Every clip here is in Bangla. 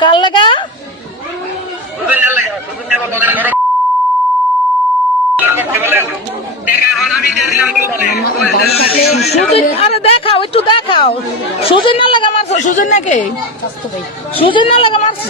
কার লাগা আরে দেখাও একটু দেখাও সুজন না লাগা মারছো সুজন নাকি সুজন না লাগা মারছো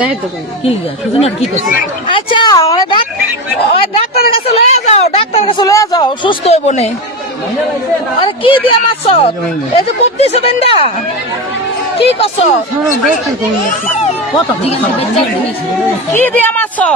কি করছে আচ্ছা ওই ডাক্তারের কাছে লয়ে যাও ডাক্তারের কাছে লয়ে যাও সুস্থ হইব নে আরে কি দিয়া মারছো এই যে পড়তেছে বেন্দা কি করছো কি দিয়া মারছো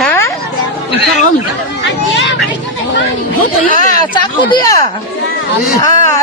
হ্যাঁ চাকু দিয়া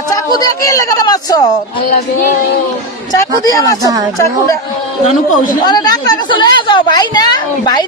চাকু দিয়া কি লাগাটা মারছ চাকু দিয়া মারছ চাকু দিয়া ডাক্তার কাছে লয়ে যাও ভাই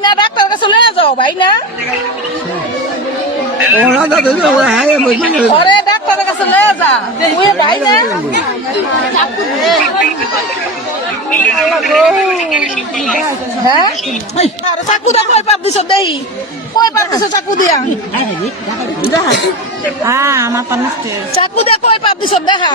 না ডাক্তার কাছে লয়ে যাও ভাই না ওরে ডাক্তারের কাছে লয়ে যা তুই ভাই না হ্যাঁ চাকু দা কই পাপ দিছ দেই কই পাপ দিছ চাকু দিয়া আমার চাকু দিয়া কই পাপ দিছ দেখা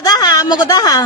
দেখা আমাকে দেখা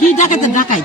কি ডাকাই